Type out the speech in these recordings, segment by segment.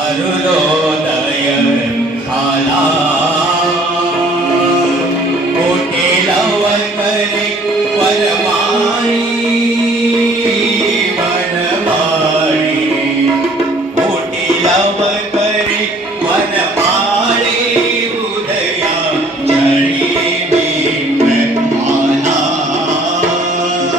अरुणोदय झाला मोठे लवकर वनमाळी वनमाळी मोठी लवकर वनमाळी उदया चळी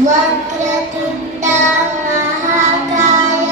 वक्रतुंड महाकाय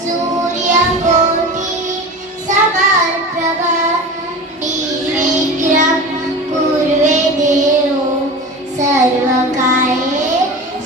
सूर्यकोटि समप्रभा निर्विघ्नं कुर्वे देवो सर्वकार्ये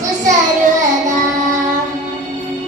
सुसर्वदा.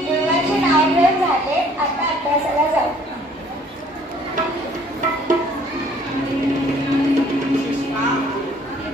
देवाचे नाव झाले. आता अभ्यासाला जाऊ.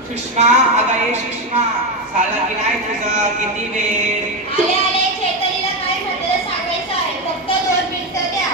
सुषमा अगं ये सुषमा, झाला की नाही तुझा किती वेळ? आले चैतालीला काय म्हटलं सांगायचं आहे. फक्त 2 मिनिटं द्या.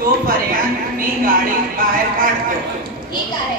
तोपर्यंत मी गाडी बाहेर काढतो. ठीक आहे.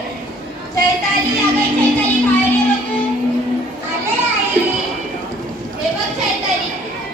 चैताली चैताली बाहेर ये बघू. आले आई. हे बघ चैताली,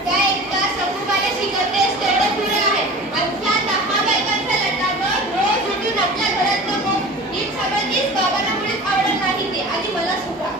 त्या एकदा समूहाला शिकवतेस तेवढं पुरे आहे. आमच्या 10 बायकांचा लटावर रोज उठून आपल्या घरात नको. नीट समजलीस, बाबांना मुळीच आवडत नाही ते आणि मला सुद्धा.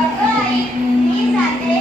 अगं आई, मी जाते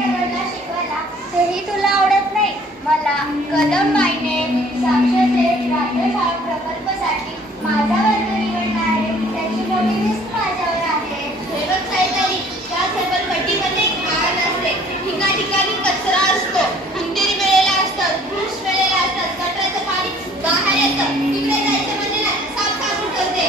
डबलला शिकवायला, तेही तुला आवडत नाही. मला कदमबाईने साक्षरते रात्रशाळा प्रकल्पासाठी माझा वर्ग निवडला आहे. त्याची मोठी लिस्ट माझ्यावर आहे. हे बघ चैताली, त्या झोपडपट्टीमध्ये घाण असते, ठिकाणी कचरा असतो, भिंती वेळेला असतात, ब्रुश वेळेला असतात, गटाराचं पाणी बाहेर येतं. तिकडे जायचं म्हणजे नाही, साफ करते.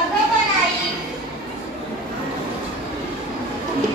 अगं पण आई.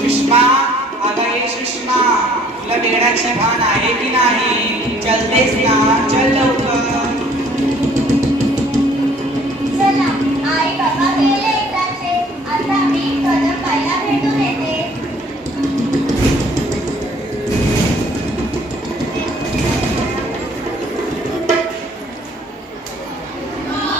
सुषमा अगं ये सुषमा, तुला बिघडायचं भान आहे की नाही? चलतेस ना, चल लवकर. चला, आई बाबा गेले एकदाचे. आता मी कदमबाईला भेटून येते.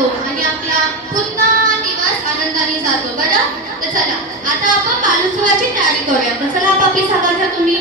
आणि आपला पूर्ण दिवस आनंदाने जातो. बरं, तर चला आता आपण बालुत्सवाची तयारी करूया. तर चला आपापली जागा घ्या तुम्ही.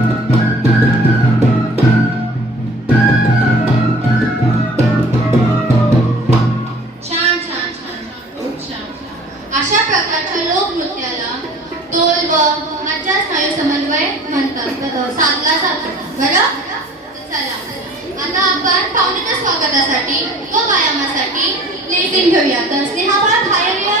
आता आपण पाहुण्यांच्या स्वागतासाठी व व्यायामासाठी लेझिम घेऊया. तर स्नेहा बाहेर या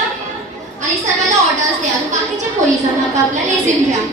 आणि सर्वांना ऑर्डर्स द्या. बाकीचे पोलिसांना आपापल्या लेझिम घ्या.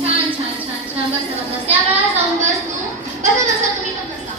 छान छान छान छान बसा बसा त्या वेळा जाऊन बस तू बसा बसा तुम्ही पण बसा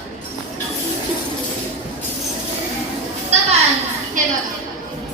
तर बाळांनो हे बघा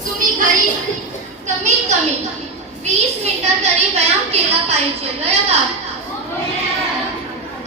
तुम्ही घरी कमीत कमी 20 मिनिटं तरी व्यायाम केला पाहिजे बरं का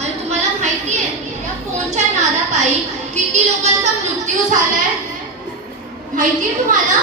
आणि तुम्हाला माहिती आहे या फोनच्या नादापायी किती लोकांचा मृत्यू झालाय माहिती आहे तुम्हाला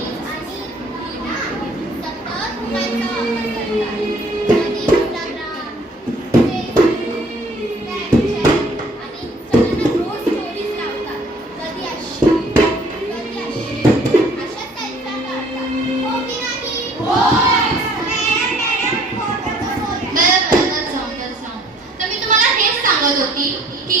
तर मी तुम्हाला हेच सांगत होती की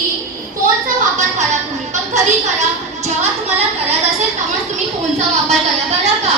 फोनचा वापर करा तुम्ही पण कधी करा जेव्हा तुम्हाला करायचं असेल तेव्हा तुम्ही फोनचा वापर करा बरं का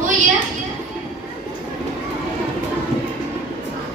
हो ये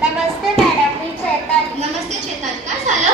नमस्ते मॅडम मी चैताली नमस्ते चेतन काय झालं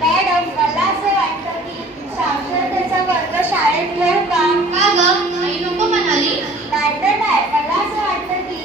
मॅडम मला असं वाटतं की साक्षरतेचा वर्ग शाळेत घेऊ का का ग आई नको म्हणाली नाहीतर नाही मला असं वाटतं की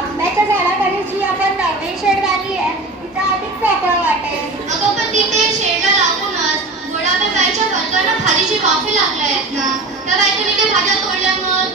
आंब्याच्या झाडाखाली जी आपण नवीन शेड बांधली आहे तिचा अधिक मोकळं वाटेल अगं पण तिथे शेडला लागूनच वडापाव बाईच्या वर्गाला भाजीची वाफे लागल्या आहेत ना त्या बाईकडे ते भाज्या तोडल्या मग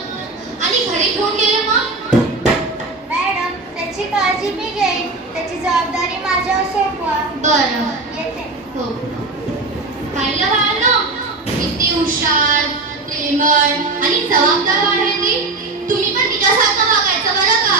आणि घरी ठेवून गेले मग मॅडम त्याची काळजी मी घेईन त्याची जबाबदारी माझ्यावर सोपवा बरं येते हो पाहिलं बाळांनो किती हुशार प्रेमळ आणि जबाबदार बाळ आहे ती तुम्ही पण तिच्यासारखं वागायचं बरं का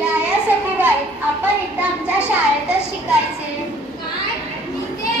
याया सखूबाई आपण इथं आमच्या शाळेतच शिकायचे काय इथे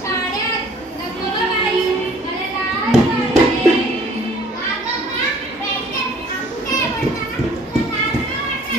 शाळेत नको बाई मला लाज वाटते अगं का पैसे आमचे तुला लाज वाटते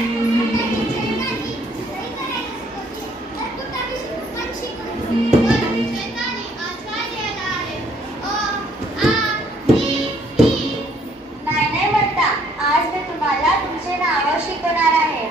नाही नाही म्हणता आज मी तुम्हाला तुमचे नाव शिकवणार आहे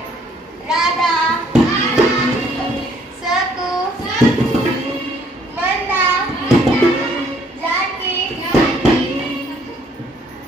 राधा सकू वंदा जानकी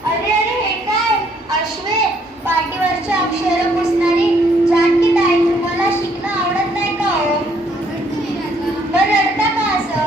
अरे अरे हे काय अश्वे पाठीवरच्या अक्षर पुसणारी जानकी ताई तुम्हाला शिकणं आवडत नाही का हो बरं रडता का असं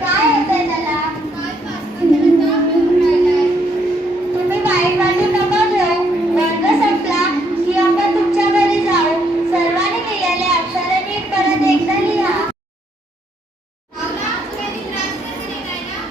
काय होतंय त्याला तुम्ही वाईट वाटू नका घेऊ वर्ग संपला की आपण तुमच्या घरी जाऊ सर्वांनी लिहिलेले अक्षर नीट परत एकदा लिहा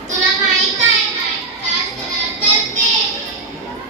तुला माहित आहे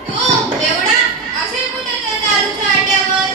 तू एवढा असेल कुठे त्या दारूच्या अड्ड्यावर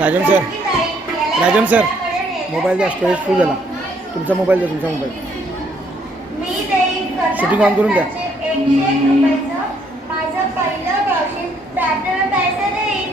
Rajam sir Rajam sir mobile द्या स्टोरेज फुल झाला तुमचा मोबाईल द्या तुमचा मोबाईल मी देईन Shooting on करून द्या. 101 रुपयाचं माझं पहिलं बक्षीस त्यात मी पैसे देईन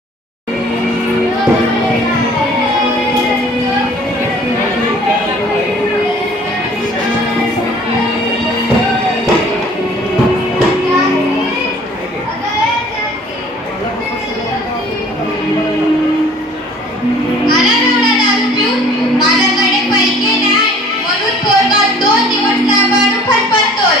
आला एवढा दारू पिऊन माझ्याकडे पैसे नाही म्हणून पोरगा 2 दिवस साहेबांना फटफटतोय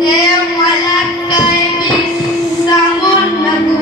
ते मला काय मी सांगू नको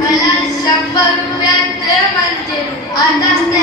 मला 100 रुपयात दे म्हणते आताच ते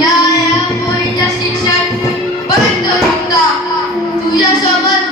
या पोरीचं शिक्षण बंद करून टाक तुझ्यासोबत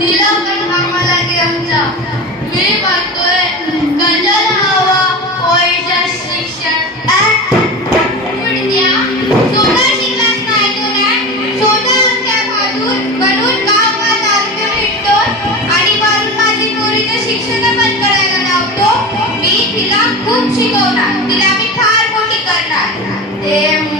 तिला पण कामाला घेऊन जा मी म्हणतोय कशाला हवा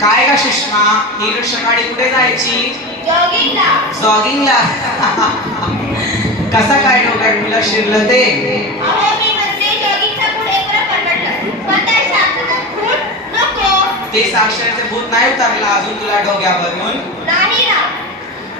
काय का सुषमा, ही रोज सकाळी कुठे जायची? जॉगिंगला. जॉगिंगला. कसा काय डोक्यात तुला शिरलं ते? अहो मी म्हणते जॉगिंगचा पुढे पुढे पकडलं. पण त्या शास्त्राचं खूप नको. ते साक्षराचे भूत नाही उतरला अजून तुला डोक्यावरून? नाही ना.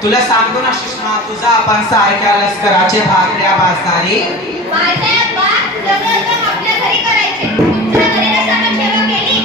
तुला सांगतो ना सुषमा, तुझा आपण सारख्या लष्कराचे भाकऱ्या भाजणारी. माझ्या अब्बा सगळं काम आपल्या घरी करायचे. तुमच्या घरी कशाला सेवा केली?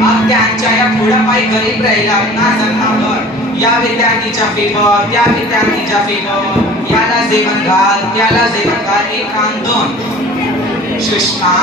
मग त्यांच्या या थोड्या पायी गरीब राहिला ना जन्मावर. या विद्यार्थीच्या फेवर, त्या विद्यार्थीच्या फेवर, याला जेवण घाल, त्याला जेवण घाल, एक कान दोन. सुषमा,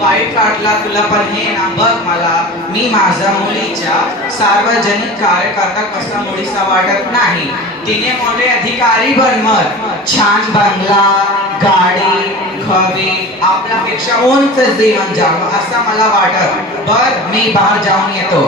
वाईट वाटला तुला पण हे ना बघ मला, मी माझ्या मुलीच्या सार्वजनिक कार्यकर्ता कसा मुलीचा वाटत नाही. तिने मोठे अधिकारी बनवत, छान बंगला, गाडी, खवे, आपल्यापेक्षा उंच जीवन जावं असं मला वाटत. बर मी बाहेर जाऊन येतो.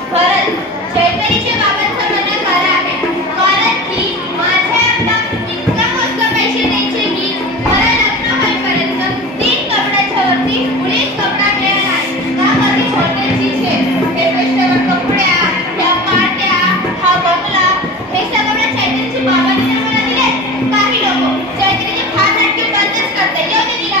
खरंच चैतन्यचे बाबांचं म्हणणं खरं आहे. कारण की माझ्या अब्बा इतका मस्त पैसे द्यायचे की मला लग्न होईपर्यंत 3 कपड्याच्या वरती मुळीच कपडा मिळाला नाही. त्यामध्ये हॉटेलची शेफ, हे पेशवेवर कपड्या, ह्या पाट्या, हा बंगला, हे सगळं चैतन्यचे बाबांनी जर मला दिले. काही लोक चैतन्यचे फार नाटके बंदच करते. येऊ दे तिला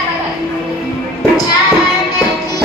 आता घरी. छान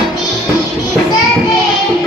किती दिसते तुला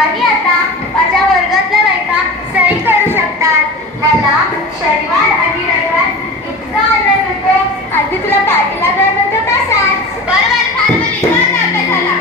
आणि आता माझ्या वर्गातल्या बायका सही करू शकतात. मला शनिवार आणि रविवार इतका आनंद होतो. आधी तुला पार्टीला जात होतो तसाच. बरोबर फार मुली अभ्यास झाला.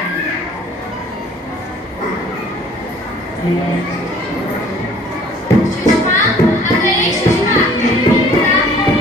सुषमा, अरे सुषमा,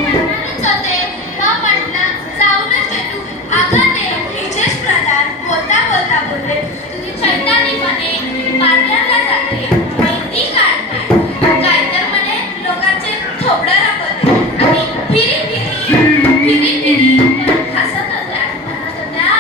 म्हणूनच होते मग म्हटलं जाऊनच येतो. अगं ते ब्रिजेश प्रधान बोलता बोलता बोलले तुझी चैतन्यपणे पार्लरला जाते, मेहंदी काढते, काय तर म्हणे लोकांचे थोबडं रंगवते आणि फिरी फिरी फिरी फिरी हसत होत्या, म्हणत होत्या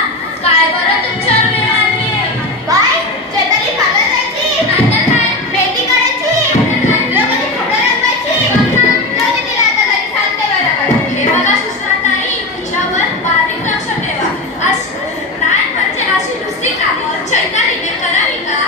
काय बरं तुमच्यावर वेळ आली आहे. बाय चैतन्य पार्लर जायची, नाहीतर काय मेहंदी काढायची, लोकांची थोडं रंगवायची. जाऊ तिला आता घरी सांगते बरोबर. हे बघा सुषमाताई, तिच्यावर बारीक लक्ष ठेवा. नाही म्हणजे अशी दुसरी कामं चैतन्याने करावी का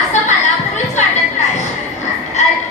असं मला मुळीच वाटत नाही.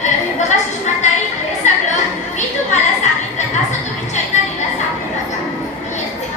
हे बघा सुषमाताई, हे सगळं मी तुम्हाला सांगितलं असं तुम्ही चैतन्याला सांगू नका. मी येते.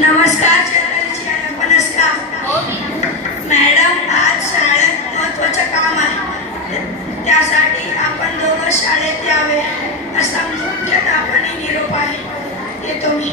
नमस्कार चैतन्यची आपणच का मॅडम, आज शाळेत महत्त्वाचं काम आहे. त्यासाठी आपण दोघं शाळेत यावे असा मुख्याध्यापकाने निरोप आहे. येतो मी.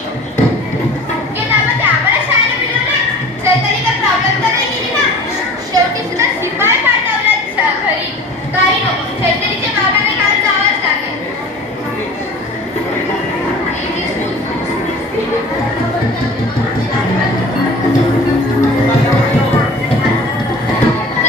आम्हाला शाळेला मिळवले. चैतन्यला प्रॉब्लेम तर नाही गेली ना. शेवटी सुद्धा शिपाई पाठवला घरी. काही नको, चैतन्यच्या बाबाने काल जावंच लागेल.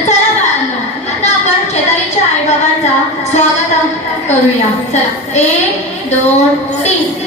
चला बाळांनो, आता आपण चैतन्यच्या आईबाबांचा स्वागत करूया. चला 1 2 3.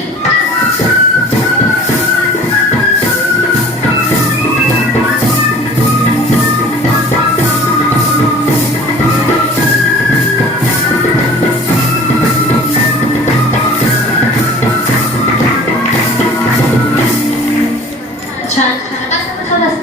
छान. बसा बसा.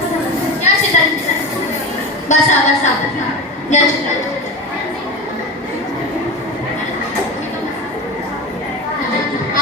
या चैतन्य. बसा बसा. या चैतन्य.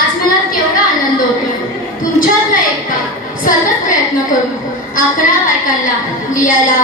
आज मला केवढा आनंद होतो. तुमच्यातला एकटा सतत प्रयत्न करून 11 बायकांना लिहायला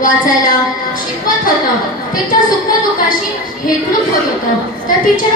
वाचायला शिकवत होतं. तिच्या सुखदुःखाशी हेतून होत होतं. तर तिच्या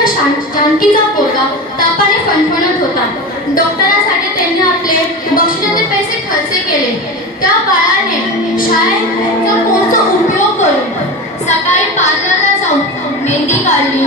जानकीचा पोरगा तापाने फणफणत होता. डॉक्टरांसाठी त्यांनी आपले बक्षिसाचे पैसे खर्च केले. त्या बाळाने शाळेचा कोणता उपयोग करून सकाळी पार्लरला जाऊन मेहंदी काढली,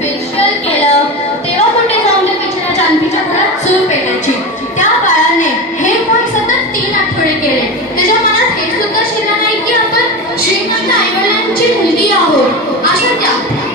फेशियल केलं, तेव्हा कुठे जाऊन बिचारा जानकीच्या घरात चूल पेटायची. त्या बाळाने हे पण सतत 3 आठवडे केले. त्याच्या मनात हे सुद्धा शिरलं नाही की आपण श्रीमंत आईवडिलांची मुलगी आहोत. अशा त्या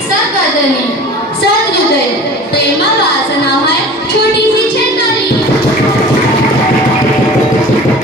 सद्गर्दनी, सद्हृदय, प्रेमळ बाळाचं नाव आहे छोटीशी चैताली.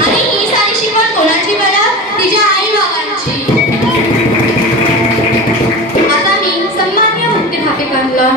आणि ही सारी शिकवण कोणाची बरं? तिच्या आई बाबांची. आता मी सन्माननीय मुख्याध्यापकांना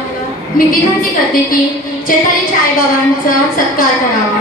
मी विनंती करते की चैतालीच्या आई बाबांचा सत्कार करावा.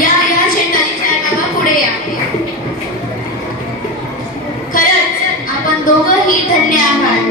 या चैतालीच्या आई बाबा पुढे या. खरंच आपण दोघंही धन्य आहात.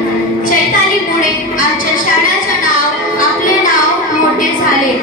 चैताली पुढे आजच्या शाळेचं नाव, आपले नाव मोठे झाले.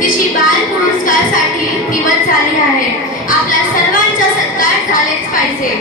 तिची बाल पुरस्कारसाठी निवड झाली आहे. आपल्या सर्वांचा सत्कार झालेच पाहिजे.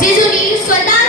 जिजुनी स्वतः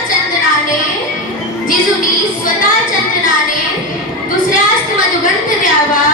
चंदनाने दुसऱ्यास मधुगंध द्यावा,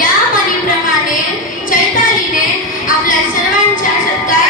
या म्हणीप्रमाणे चैतालीने आपल्या सर्वांचा सत्कार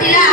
दिला.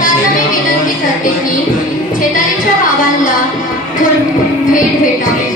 आता मी विनंती करते की चैतालीच्या बाबांना थोडी भेट भेटावी.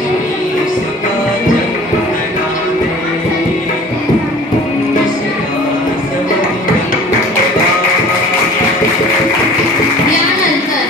यानंतर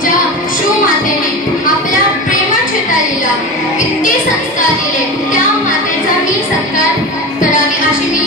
ज्या शिवमातेने आपल्या प्रेमळ चैतालीला इतके संस्कार दिले, त्या मातेचा मी सत्कार करावी अशी मी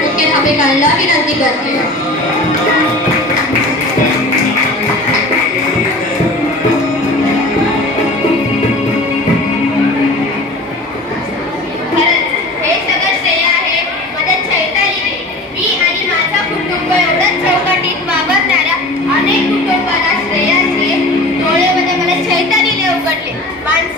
मुख्याध्यापकांना विनंती करते.